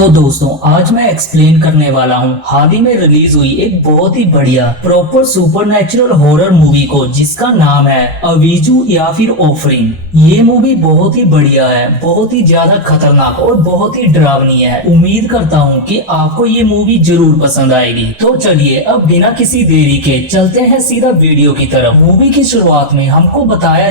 तो दोस्तों आज मैं एक्सप्लेन करने वाला हूँ हाल ही में रिलीज हुई एक बहुत ही बढ़िया प्रॉपर सुपरनैचुरल हॉरर मूवी को, जिसका नाम है अवीजू या फिर ऑफरिंग। ये मूवी बहुत ही बढ़िया है, बहुत ही ज्यादा खतरनाक और बहुत ही डरावनी है। उम्मीद करता हूँ कि आपको ये मूवी जरूर पसंद आएगी। तो चलिए अब बिना किसी देरी के चलते हैं सीधा वीडियो की तरफ। मूवी की शुरुआत में हमको बताया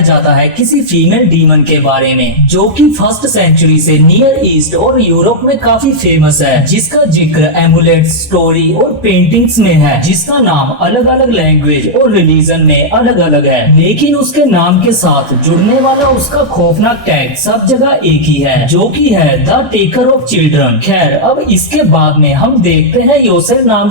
जाता है किसी फीमेल डीमन के बारे में, जो कि 1st सेंचुरी से नियर ईस्ट और यूरोप में काफी फेमस है, जिसका जिक्र एमुलेट, स्टोरी और पेंटिंग्स में है, जिसका नाम अलग अलग लैंग्वेज और रिलीजन में अलग अलग है, लेकिन उसके नाम के साथ जुड़ने वाला उसका खौफनाक टैग सब जगह एक ही है, जो कि है द टेकर ऑफ चिल्ड्रन। खैर अब इसके बाद में हम देखते हैं योसेल नाम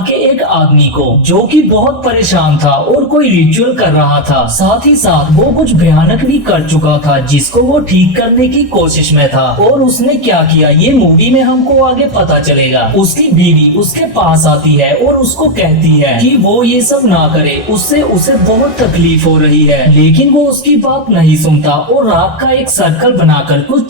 के एक आदमी को, जो कि बहुत परेशान था और कोई रिचुअल कर रहा था। साथ ही साथ वो कुछ भयानक भी कर चुका था, जिसको वो ठीक करने की कोशिश में था। और उसने क्या किया ये मूवी में हमको आगे पता चलेगा। उसकी बीवी उसके पास आती है और उसको कहती है कि वो ये सब ना करे, उससे उसे बहुत तकलीफ हो रही है, लेकिन वो उसकी बात नहीं सुनता और रात का एक सर्कल बनाकर कुछ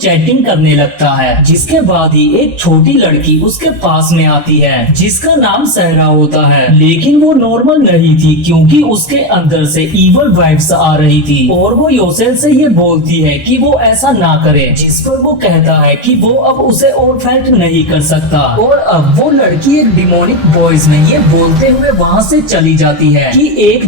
चैटिंग करने लगता है। जिसके बाद ही एक छोटी लड़की उसके पास में आती है, जिसका नाम सहरा होता है, लेकिन वो नॉर्मल नहीं थी क्योंकि उसके अंदर से इवल वाइब्स आ रही थी। और वो योसेल से ये बोलती है कि वो ऐसा ना करे, जिस पर वो कहता है कि वो अब उसे और फेल्ट नहीं कर सकता। और अब वो लड़की एक डिमोनिक वॉइस में ये बोलते हुए वहाँ से चली जाती है कि एक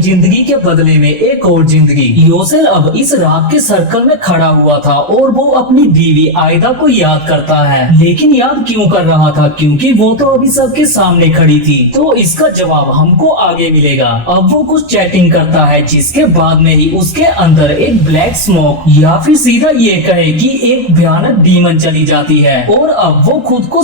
जिंदगी के बदले में एक और जिंदगी। योसेल अब इस रात के सर्कल में खड़ा हुआ था और वो अपनी बीवी आयदा को याद करता है, लेकिन याद क्यों कर रहा था, क्योंकि वो तो अभी सबके सामने खड़ी थी। तो इसका जवाब हमको आगे मिलेगा। अब वो कुछ चैटिंग करता है, जिसके बाद में ही उसके अंदर एक ब्लैक स्मोक या फिर सीधा ये कहे कि एक भयानक डीमन चली जाती है। और अब वो खुद को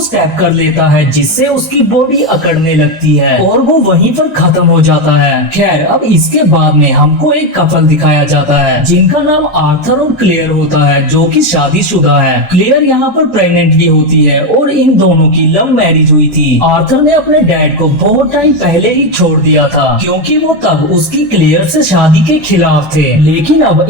स्टैप कर लेता है, जिससे उसकी बॉडी अकड़ने लगती है और वो वहीं पर खत्म हो जाता है। खैर अब इसके बाद में हमको एक कपल दिखाया जाता है, जिनका नाम आर्थर और क्लेयर होता है, जो कि शादीशुदा है। क्लेयर यहाँ पर प्रेग्नेंट भी होती है और इन दोनों की लव मैरिज हुई थी। आर्थर ने अपने डैड को बहुत टाइम पहले ही छोड़ दिया था, क्योंकि वो तब उसकी क्लेयर से शादी के खिलाफ थे। लेकिन अब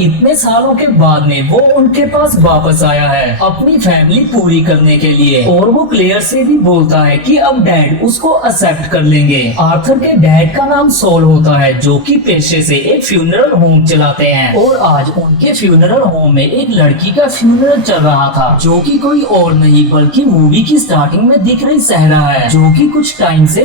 इतने सालों के बाद में वो उनके पास वापस आया है अपनी फैमिली पूरी करने के लिए। और वो क्लेयर से भी बोलता है कि अब डैड उसको एक्सेप्ट कर लेंगे। आर्थर के डैड का नाम सॉल होता है, जो कि पेशे से एक फ्यूनरल होम चलाते हैं। और आज उनके फ्यूनरल होम में एक लड़की का फ्यूनरल चल रहा था, जो कि कोई और नहीं बल्कि मूवी की स्टार्टिंग में दिख रही सहरा है, जो कि कुछ टाइम से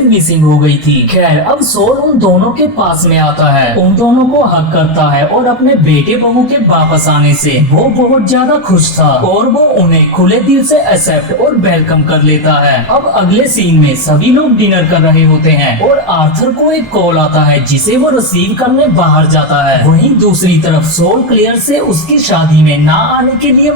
मिसिंग हो गई थी। खैर अब सॉल उन दोनों के पास में आता है, उन दोनों को हक करता है और अपने बेटे बहू के वापस आने से वो बहुत ज्यादा खुश था और वो उन्हें खुले दिल से एक्सेप्ट और वेलकम कर लेता है। अब अगले सीन में सभी लोग डिनर कर रहे होते हैं और आर्थर को एक कॉल आता है, जिसे वो रिसीव करने बाहर जाता है। वहीं दूसरी तरफ सोल क्लियर से उसकी शादी में ना आने के लिए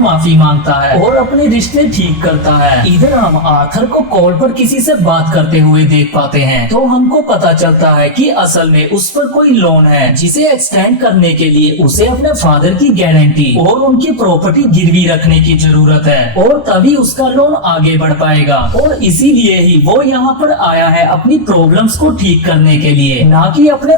माफी मांगता है और अपने रिश्ते ठीक करता है। इधर हम आर्थर को कॉल पर किसी से बात करते हुए देख पाते हैं, तो हमको पता चलता है कि असल में उस पर कोई लोन है, जिसे एक्सटेंड करने के लिए उसे अपने फादर की गारंटी और उनकी प्रॉपर्टी गिरवी रखने की जरूरत है, और तभी उसका लोन आगे बढ़ पाएगा। और इसीलिए ही वो यहाँ पर आया है अपनी प्रॉब्लम्स को ठीक करने के लिए, ना कि अपने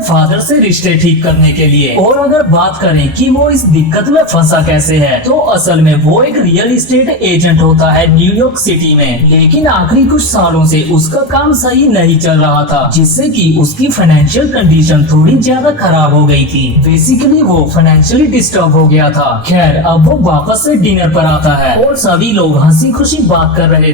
फादर से रिश्ते ठीक करने के लिए। और अगर बात करें कि वो इस दिक्कत में फंसा कैसे है, तो असल में वो एक रियल एस्टेट एजेंट होता है न्यूयॉर्क सिटी में, लेकिन आखिरी कुछ सालों से उसका काम सही नहीं चल रहा था, जिससे कि उसकी फाइनेंशियल कंडीशन थोड़ी ज्यादा खराब हो गई थी। बेसिकली वो फाइनेंशियली डिस्टर्ब हो गया था। खैर अब वो वापस से डिनर पर आता है और सभी लोग हंसी खुशी बात कर रहे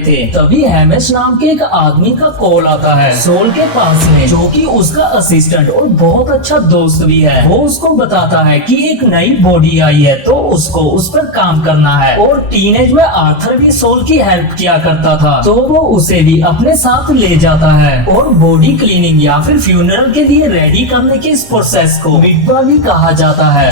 थे। तभी हैमिश नाम के एक आदमी का कॉल आता है सोल के पास में, जो कि उसका असिस्टेंट और बहुत अच्छा दोस्त भी है। वो उसको बताता है कि एक नई बॉडी आई है, तो उसको उस पर काम करना है। और टीनेज में आर्थर भी सोल की हेल्प किया करता था, तो वो उसे भी अपने साथ ले जाता है। और बॉडी क्लीनिंग या फिर फ्यूनरल के लिए रेडी करने के इस प्रोसेस को मिटवा भी कहा जाता है,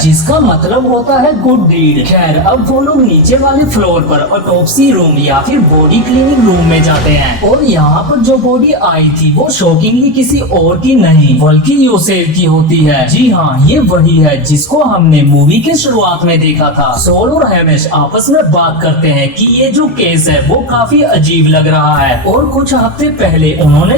जिसका मतलब होता है गुड डीड। खैर अब वो लोग नीचे वाले फ्लोर पर ऑटोप्सी रूम या फिर बॉडी क्लीनिंग रूम में जाते हैं। और यहाँ पर जो बॉडी आई थी वो शॉकिंगली किसी और की नहीं बल्कि योसेल की होती है। जी हाँ, ये वही है जिसको हमने मूवी के शुरुआत में देखा था। सोल और हैमिश आपस में बात करते हैं कि ये जो केस है वो काफी अजीब लग रहा है, और कुछ हफ्ते पहले उन्होंने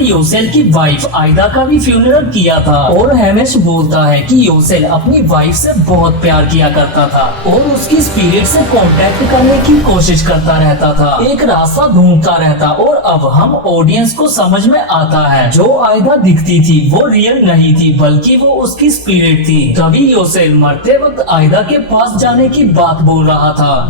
योसेल की वाइफ आयदा का भी फ्यूनरल किया था। और हैमिश बोलता है कि योसेल अपनी वाइफ से बहुत प्यार किया करता था और उसकी स्पिरिट से कांटेक्ट करने की कोशिश करता रहता था, एक रास्ता ढूंढता रहता रहता और अब हम ऑडियंस को समझ में आता है जो आयदा दिखती थी वो रियल नहीं थी बल्कि वो उसकी स्पिरिट थी। तभी योसेल मरते वक्त आयदा के पास जाने की बात बोल रहा था,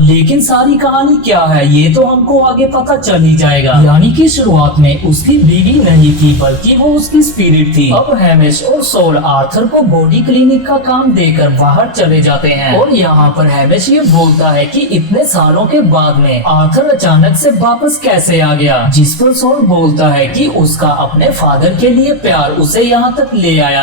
लेकिन सारी कहानी क्या है ये तो हमको आगे पता चल ही जाएगा। यानी कि शुरुआत में उसकी बीवी नहीं थी बल्कि वो उसकी स्पिरिट थी। अब हैमिश और सोल आर्थर को बॉडी क्लिनिक का काम देकर बाहर चले जाते हैं और यहाँ पर हैमिश ये बोलता है कि इतने सालों के बाद में आर्थर अचानक से वापस कैसे आ गया, जिस पर सोल बोलता है कि उसका अपने फादर के लिए प्यार उसे यहाँ तक ले आया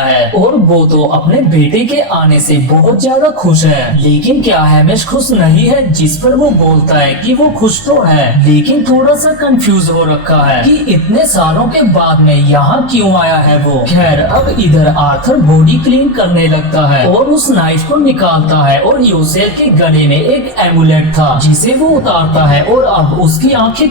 है और वो तो अपने बेटे के आने से बहुत ज्यादा खुश है। लेकिन क्या हैमिश खुश नहीं है, जिस पर वो बोलता है कि वो खुश तो है लेकिन थोड़ा सा कंफ्यूज हो रखा है कि इतने सालों के बाद में यहाँ क्यों आया है वो। खैर अब इधर आर्थर बॉडी क्लीन करने लगता है और उस नाइफ को निकालता है और योसेल के गले में एक एमुलेट था जिसे वो उतारता है और अब उसकी आंखें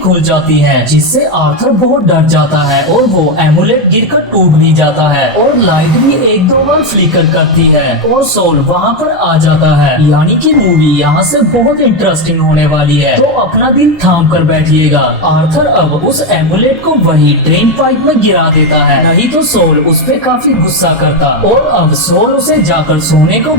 खुल जाती हैं, जिससे आर्थर बहुत डर जाता है और वो एमुलेट गिरकर टूट भी जाता है और लाइट भी एक दो बार फ्लिकर करती है और सोल वहाँ पर आ जाता है। यानी कि मूवी यहाँ से बहुत इंटरेस्टिंग होने वाली है, तो अपना दिल थाम कर बैठिएगा। आर्थर अब उस एमुलेट को वही ड्रेन पाइप में गिरा देता है, नहीं तो सोल उस पे काफी गुस्सा करता और अब सोल उसे जाकर सोने को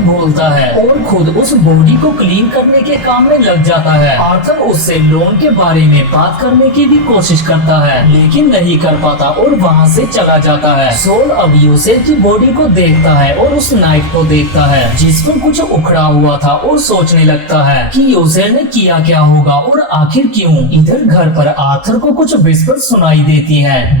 बोलता है और खुद उस बॉडी को क्लीन करने के काम में लग जाता है। आर्थर उससे लोन के बारे में बात करने की भी कोशिश करता है लेकिन नहीं कर पाता और वहाँ से चला जाता है। सोल अब योसेल की बॉडी को देखता है और उस नाइफ को देखता है जिस पर कुछ उखड़ा हुआ था और सोचने लगता है कि योसेल ने किया क्या होगा और आखिर क्यों। इधर घर पर आर्थर को कुछ विस्पर सुनाई देती है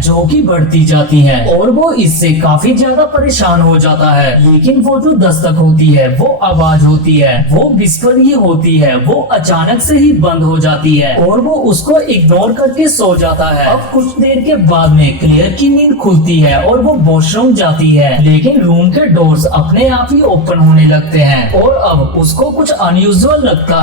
जो कि बढ़ती जाती है और वो इससे काफी ज्यादा परेशान हो जाता है। लेकिन वो जो दस्तक होती है वो आवाज होती है, वो विस्पर ही होती है, वो अचानक से ही बंद हो जाती है और वो उसको इग्नोर करके सो जाता है। अब कुछ देर के बाद में क्लेयर की नींद खुलती है और वो वॉशरूम जाती है लेकिन रूम के डोर्स अपने आप ही ओपन होने लगते हैं और अब उसको कुछ अनयूजुअल लगता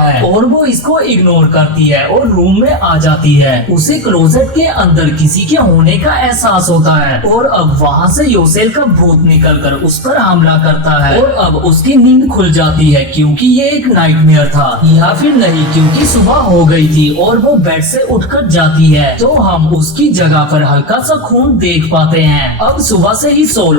है और वो इसको इग्नोर करती है और रूम में आ जाती है। उसे क्लोजेट के अंदर किसी के होने का एहसास होता है और अब वहाँ से योसेल का भूत निकलकर उस पर हमला करता है और अब उसकी नींद खुल जाती है क्योंकि ये एक नाइटमेयर था, या फिर नहीं क्योंकि सुबह हो गई थी और वो बेड से उठकर जाती है तो हम उसकी जगह पर हल्का सा खून देख पाते हैं। अब सुबह से ही सोल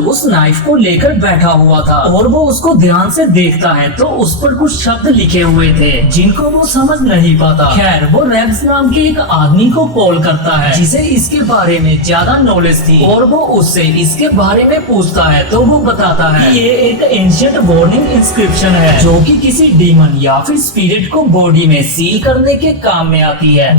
उस नाइफ को लेकर बैठा हुआ था और वो उसको ध्यान से देखता है तो उस पर कुछ शब्द लिखे हुए थे जिनको वो समझ नहीं पाता। खैर वो रेब्स नाम के एक आदमी को कॉल करता है जिसे इसके बारे में ज्यादा नॉलेज थी और वो उससे इसके बारे में पूछता है तो वो बताता है कि ये एक एंशिएंट वार्निंग इंस्क्रिप्शन है जो कि किसी डीमन या फिर स्पिरिट को बॉडी में सील करने के काम में आती है,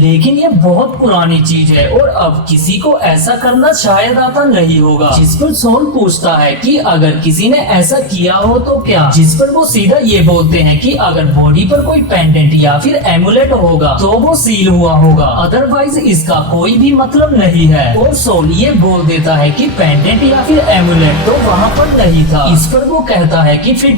लेकिन ये बहुत पुरानी चीज है और अब किसी को ऐसा करना शायद आता नहीं होगा। जिस पर सोल पूछता है कि अगर किसी ने ऐसा किया हो तो क्या, जिस पर वो सीधा ये बोलते हैं कि अगर बॉडी पर कोई पेंडेंट या फिर एमुलेट होगा तो वो सील हुआ होगा, अदरवाइज इसका कोई भी मतलब नहीं है। और सोल ये बोल देता है कि पेंडेंट या फिर एमुलेट तो वहाँ पर नहीं था। इस पर वो कहता है कि फिर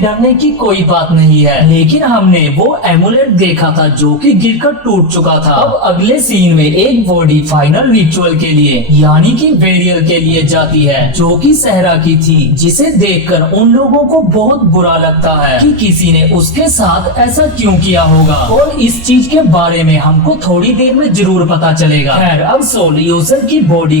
डरने की कोई बात नहीं है, लेकिन हमने वो एमुलेट देखा था जो कि गिरकर टूट चुका था। अब अगले सीन में एक बॉडी फाइनल रिचुअल के लिए यानी कि बेरियल के लिए जाती है जो कि सहरा की थी, जिसे देखकर उन लोगों को बहुत बुरा लगता है कि किसी ने उसके साथ ऐसा क्यों किया होगा और इस चीज के बारे में हमको थोड़ी देर में जरूर पता चलेगा। खैर अब सोल योसेल की बॉडी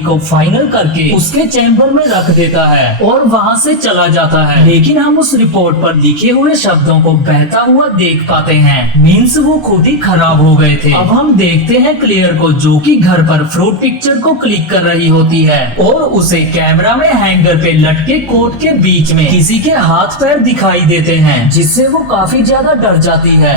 को फाइनल करके उसके चैम्बर में रख देता है और वहाँ से चला जाता है, लेकिन हम उस रिपोर्ट पर लिखे हुए शब्दों को बहता हुआ देख पाते हैं, मीन्स वो खुद ही खराब हो गए थे। अब हम देखते हैं क्लियर को जो कि घर पर फ्रूट पिक्चर को क्लिक कर रही होती है और उसे कैमरा में हैंगर पे लटके कोट के बीच में किसी के हाथ पैर दिखाई देते हैं, जिससे वो काफी ज्यादा डर जाती है,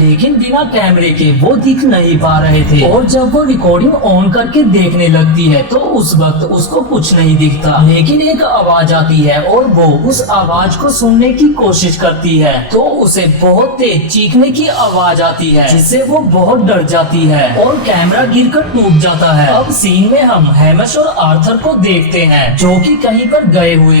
लेकिन बिना कैमरे के वो दिख नहीं पा रहे थे। और जब वो रिकॉर्डिंग ऑन करके देखने लगती है तो उस वक्त उसको कुछ नहीं दिखता, लेकिन एक आवाज आती है और वो उस आवाज को सुनने की कोशिश करती है तो उसे बहुत तेज चीखने की आवाज आती है, जिससे वो बहुत डर जाती है और कैमरा गिरकर टूट जाता है। अब सीन में हम हैमिश और आर्थर को देखते हैं जो कि कहीं पर गए हुए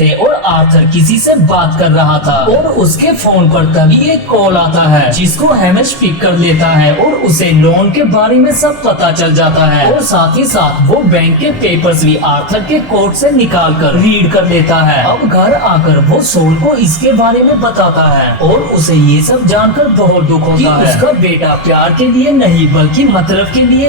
थे और आर्थर किसी से बात कर रहा था और उसके फोन पर तभी एक कॉल आता है जिसको हैमिश पिक कर लेता है और उसे लोन के बारे में सब पता चल जाता है और साथ ही साथ वो बैंक के पेपर्स भी आर्थर के कोर्ट से निकाल कर रीड कर लेता है। अब घर आकर वो सोल को इसके बारे में बताता है और उसे ये सब जानकर बहुत दुख होता है। उसका बेटा प्यार के लिए नहीं बल्कि मतलब के लिए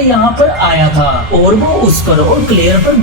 यहाँ पर आया था और वो उस पर और क्लेयर पर